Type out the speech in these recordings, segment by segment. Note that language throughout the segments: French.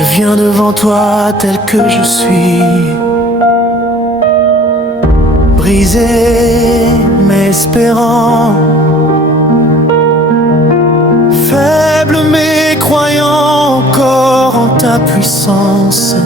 Je viens devant toi tel que je suis, brisé mais espérant, faible mais croyant encore en ta puissance.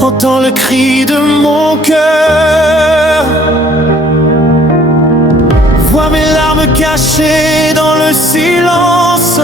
Entends le cri de mon cœur, vois mes larmes cachées dans le silence.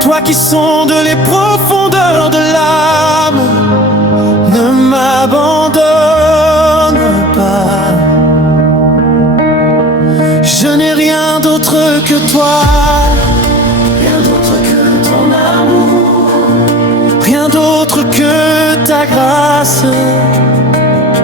Toi qui sondes les profondeurs de l'âme, ne m'abandonne pas. Je n'ai rien d'autre que toi, rien d'autre que ton amour, rien d'autre que ta grâce.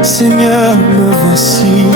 Seigneur, me voici.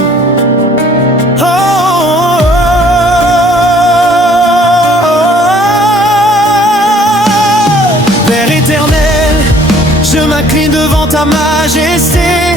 Je m'incline devant ta majesté,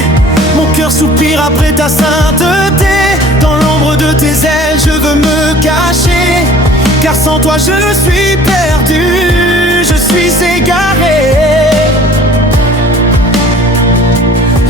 mon cœur soupire après ta sainteté. Dans l'ombre de tes ailes je veux me cacher, car sans toi je suis perdu, je suis égaré.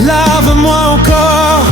Lave-moi encore,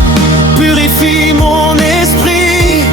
purifie mon esprit,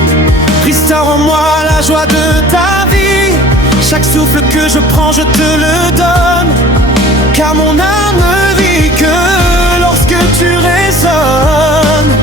restaure en moi la joie de ta vie. Chaque souffle que je prends je te le donne, car mon âme ne vit que lorsque tu résonnes.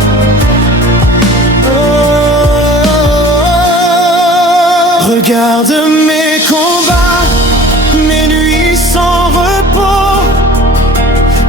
Regarde mes combats, mes nuits sans repos,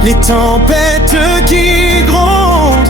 les tempêtes qui grondent,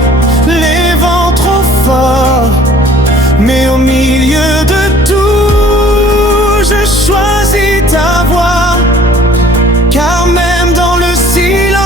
les vents trop forts. Mais au milieu de tout, je choisis ta voix, car même dans le silence,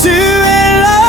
tu es là.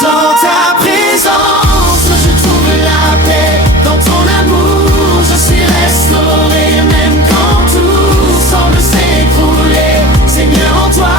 Dans ta présence, je trouve la paix. Dans ton amour, je suis restauré. Même quand tout semble s'écrouler, Seigneur, en toi,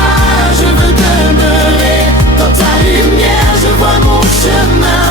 je veux demeurer. Dans ta lumière, je vois mon chemin.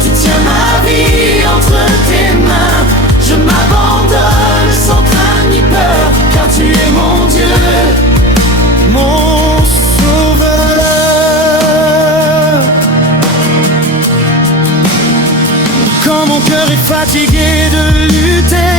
Tu tiens ma vie entre tes mains. Je m'abandonne sans crainte ni peur, car tu es mon Dieu, mon sauveur. Quand mon cœur est fatigué de lutter,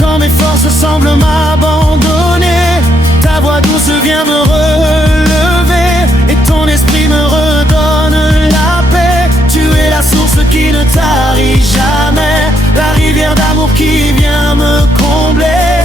quand mes forces semblent m'abandonner, ta voix douce vient me relever, et ton esprit me redonne la paix. Tu es la source qui ne tarit jamais, la rivière d'amour qui vient me combler.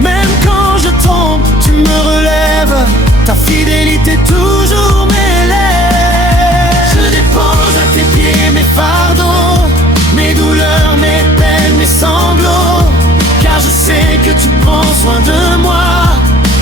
Même quand je tombe, tu me relèves, ta fidélité toujours m'élève. Je dépose à tes pieds mes fardeaux, mes douleurs, mes peines, mes sanglots, car je sais que tu prends soin de moi,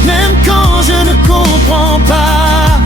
même quand je ne comprends pas.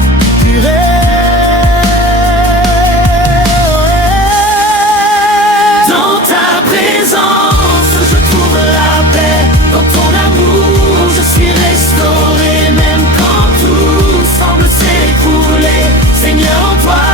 Dans ta présence, je trouve la paix. Dans ton amour, je suis restauré. Même quand tout semble s'écrouler, Seigneur, en toi,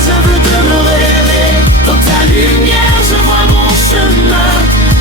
je veux demeurer. Dans ta lumière, je vois mon chemin.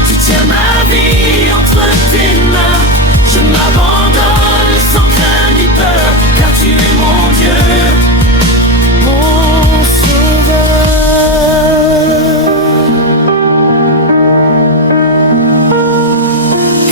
Tu tiens ma vie entre tes mains. Je m'abandonne sans crainte ni peur, car tu es mon Dieu, mon sauveur.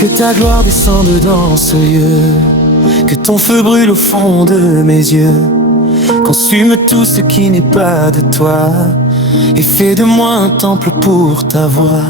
Que ta gloire descende dans ce lieu, que ton feu brûle au fond de mes yeux, consume tout ce qui n'est pas de toi, et fais de moi un temple pour ta voix.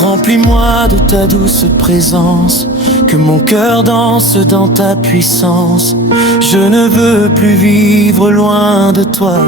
Remplis-moi de ta douce présence, que mon cœur danse dans ta puissance. Je ne veux plus vivre loin de toi,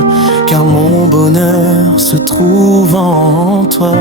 car mon bonheur se trouve en toi.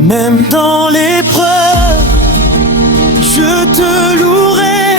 Même dans l'épreuve, je te louerai.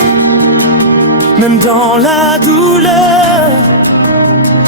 Même dans la douleur,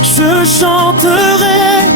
je chanterai,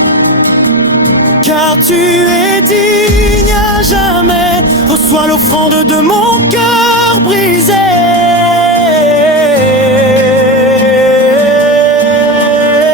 car tu es digne à jamais. Reçois l'offrande de mon cœur brisé.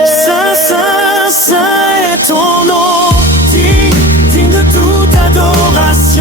Saint, Saint, Saint est ton nom, digne de toute adoration.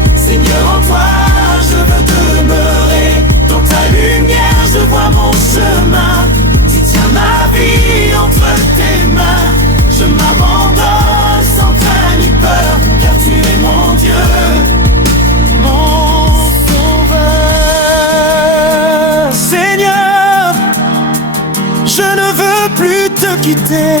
quitter.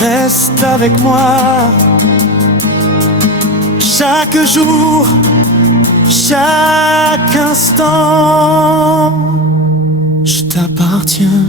Reste avec moi chaque jour, chaque instant. Je t'appartiens.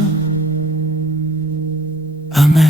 Amen.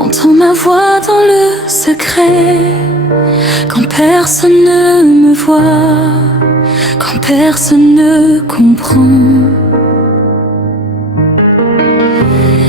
Entends ma voix dans le secret, quand personne ne me voit, quand personne ne comprend.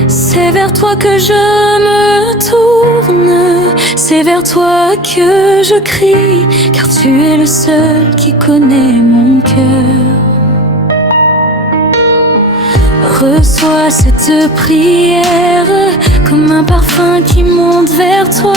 C'est vers toi que je me tourne, c'est vers toi que je crie, car tu es le seul qui connaît mon cœur. Reçois cette prière comme un parfum qui monte vers toi,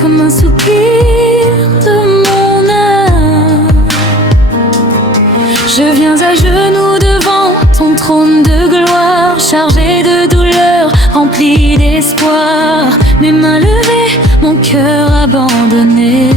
comme un soupir de mon âme. Je viens à genoux devant ton trône de gloire, chargé de douleur, rempli d'espoir, mes mains levées, mon cœur abandonné.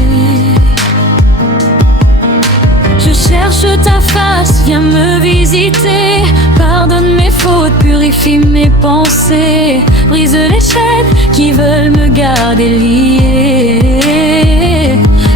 Je cherche ta face, viens me visiter. Pardonne mes fautes, purifie mes pensées. Brise les chaînes qui veulent me garder lié.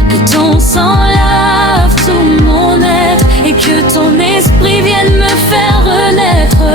Que ton sang lave tout mon être et que ton esprit vienne me faire renaître.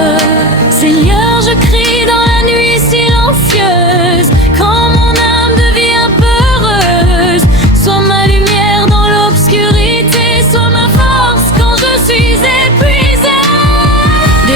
Seigneur, je crie dans la nuit silencieuse, quand mon âme devient peureuse. Sois ma lumière dans l'obscurité, sois ma force quand je suis épuisée.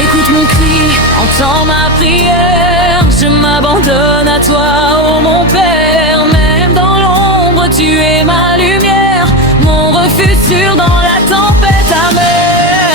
Écoute mon cri, entends ma prière. Je m'abandonne à toi, oh mon Père. Même dans l'ombre, tu es ma lumière, mon refuge sûr dans la tempête amère.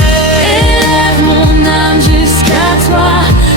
Élève mon âme jusqu'à toi,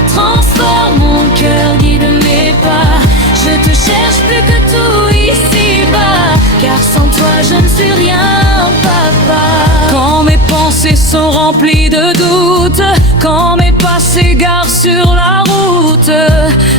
transforme mon cœur, guide mes pas. Je te cherche plus que tout ici-bas, car sans toi je ne suis rien, papa. Quand mes pensées sont remplies de doutes, quand mes pas s'égarent sur la route,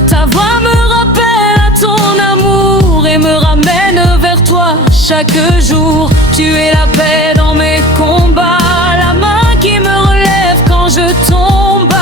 ta voix me rappelle à ton amour et me ramène vers toi chaque jour. Tu es la paix dans mes combats, la main qui me relève quand je tombe.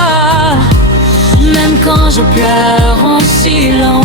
Même quand je pleure en silence,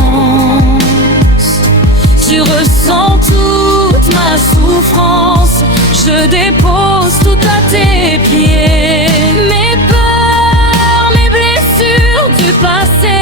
tu ressens toute ma souffrance. Je dépose tout à tes pieds, mes peurs, mes blessures du passé,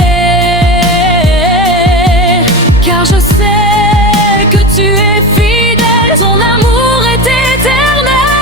car je sais que tu es fidèle, ton amour est éternel.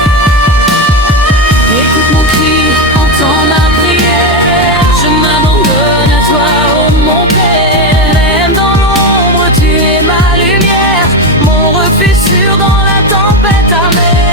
Écoute mon cri, entends ma prière. Je m'abandonne à toi, oh mon Père. Même dans l'ombre, tu es ma lumière, mon refuge sûr dans la tempête amère.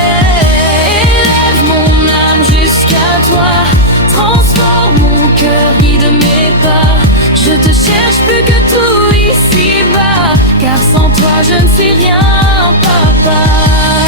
Élève mon âme jusqu'à toi, transforme mon cœur, guide mes pas. Je te cherche plus que tout ici-bas, car sans toi je ne suis rien, papa.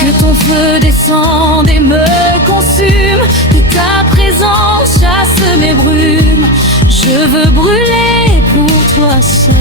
Que ton feu descende et me consume, que ta présence chasse mes brumes. Je veux brûler pour toi seul,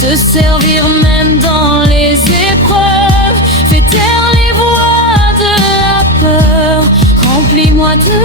te servir même dans les épreuves. Fais taire les voix de la peur, remplis-moi de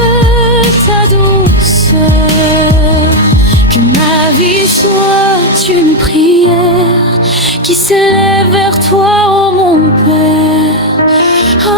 ta douceur. Que ma vie soit une prière qui s'élève vers toi, oh mon Père.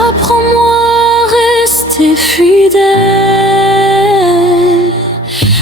Apprends-moi à rester fidèle,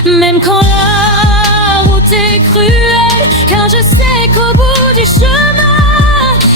même quand la route est cruelle, car je sais qu'au bout du chemin,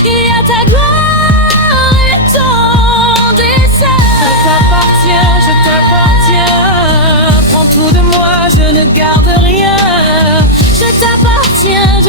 il y a ta gloire et ton dessert. Je t'appartiens, prends tout de moi, je ne garde rien. Je t'appartiens,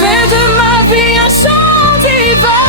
fais de ma vie un chant divin.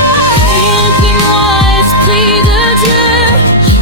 Purifie-moi, Esprit de Dieu,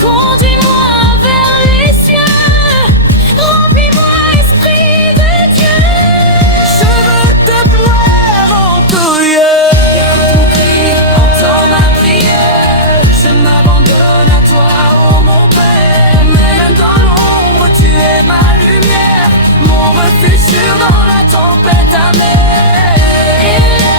conduis-moi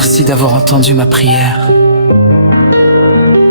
Merci d'avoir entendu ma prière,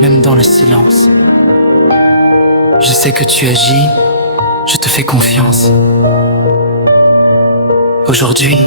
même dans le silence. Je sais que tu agis, je te fais confiance. Aujourd'hui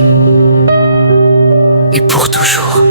et pour toujours.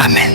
Amen.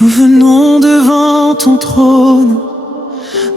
Nous venons devant ton trône,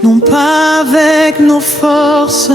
non pas avec nos forces,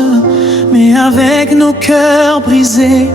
mais avec nos cœurs brisés.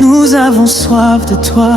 Nous avons soif de toi,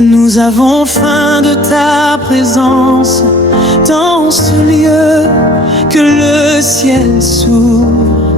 nous avons faim de ta présence. Dans ce lieu, que le ciel s'ouvre,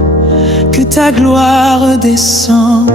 que ta gloire descende.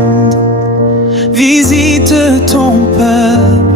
Visite ton peuple,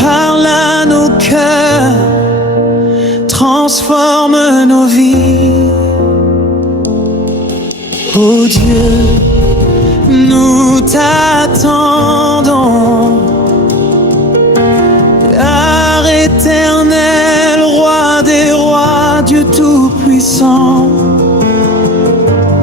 parle à nos cœurs, transforme nos vies. Oh Dieu, nous t'attendons. Car éternel, roi des rois, Dieu tout-puissant,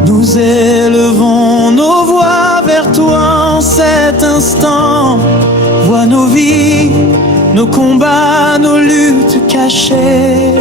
nous élevons nos voix vers toi en cet instant. Vois nos vies, nos combats, nos luttes cachées.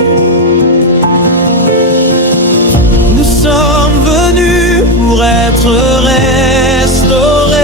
Nous sommes venus pour être restaurés.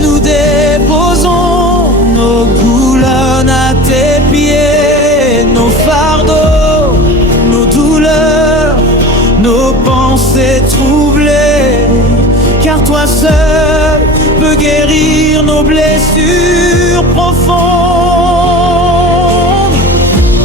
Nous déposons nos couleurs à tes pieds, nos fardeaux, nos douleurs, nos pensées troublées. Car toi seul peux guérir nos blessures profondes.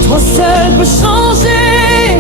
Toi seul peux changer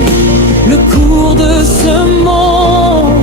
le cours de ce monde.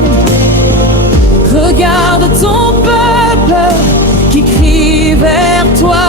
Regarde ton peuple qui crie vers toi,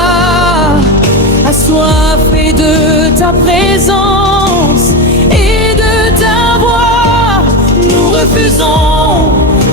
assoiffé de ta présence et de ta voix. Nous refusons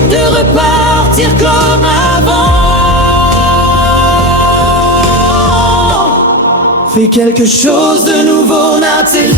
de repartir comme avant. Fais quelque chose de nouveau, Nathalie.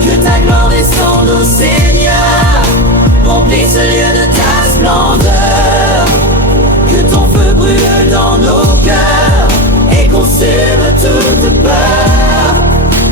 Que ta gloire descende au Seigneur, remplis ce lieu de ta splendeur. Que ton feu brûle dans nos cœurs et consume toute peur.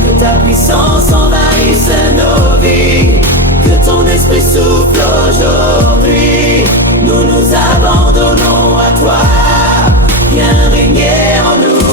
Que ta puissance envahisse nos vies, que ton esprit souffle aujourd'hui. Nous nous abandonnons à toi, viens régner en nous.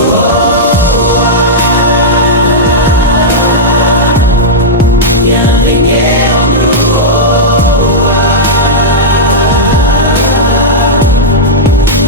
Viens régner en nous.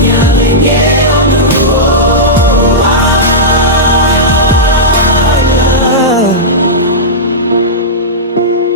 Viens régner en nous.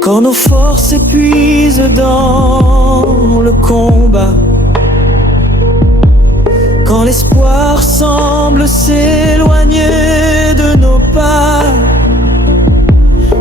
Quand nos forces s'épuisent dans le combat, quand l'espoir semble s'éloigner de nos pas,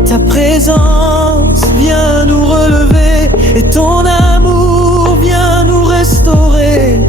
ta présence vient nous relever et ton amour vient nous restaurer.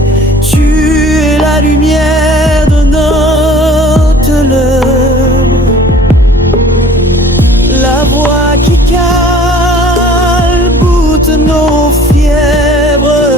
Tu es la lumière de notre leurre, la voix qui calme nos fièvres,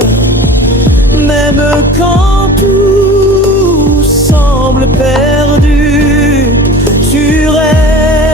même quand tout semble perdu. Tu restes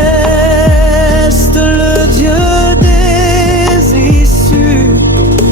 le Dieu des issues.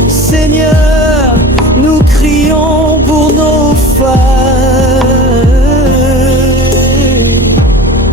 Seigneur, nous crions pour nos feuilles,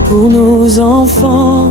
pour nos enfants,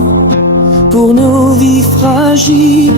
pour nos vies fragiles.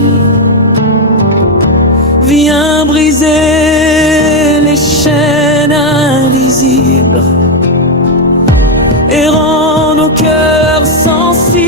Viens briser les chaînes invisibles et rends nos cœurs sensibles.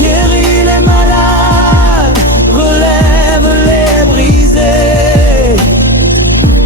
Guéris les malades, relève les brisés,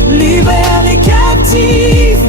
libère les captifs,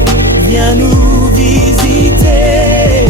viens nous visiter.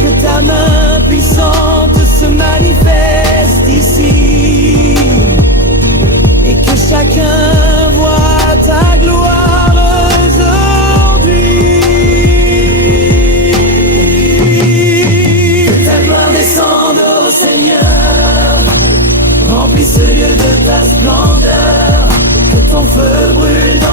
Que ta main puissante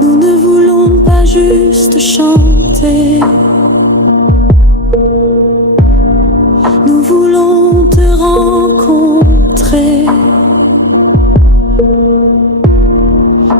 Nous ne voulons pas juste chanter, nous voulons te rencontrer.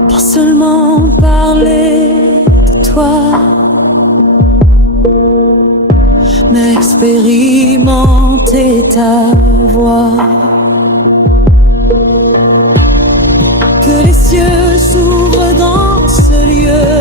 Pas seulement parler de toi, mais expérimenter ta voix. Que les cieux s'ouvrent dans ce lieu,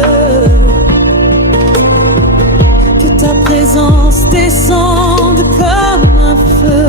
que ta présence descende comme un feu,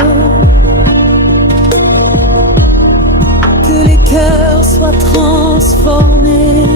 que les cœurs soient transformés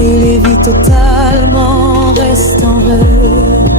et les vies totalement restent en rêve.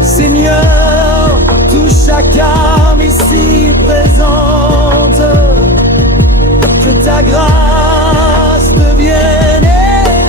Seigneur, touche chaque âme ici présente, que ta grâce devienne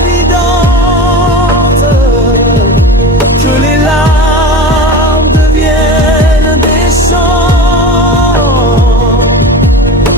évidente, que les larmes deviennent des chants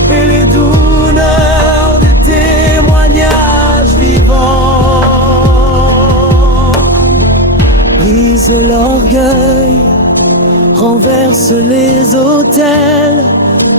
et les douleurs des témoignages vivants. Brise l'orgueil, renverse les autels,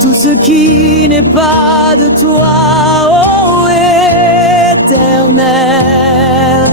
tout ce qui n'est pas de toi, ô Éternel.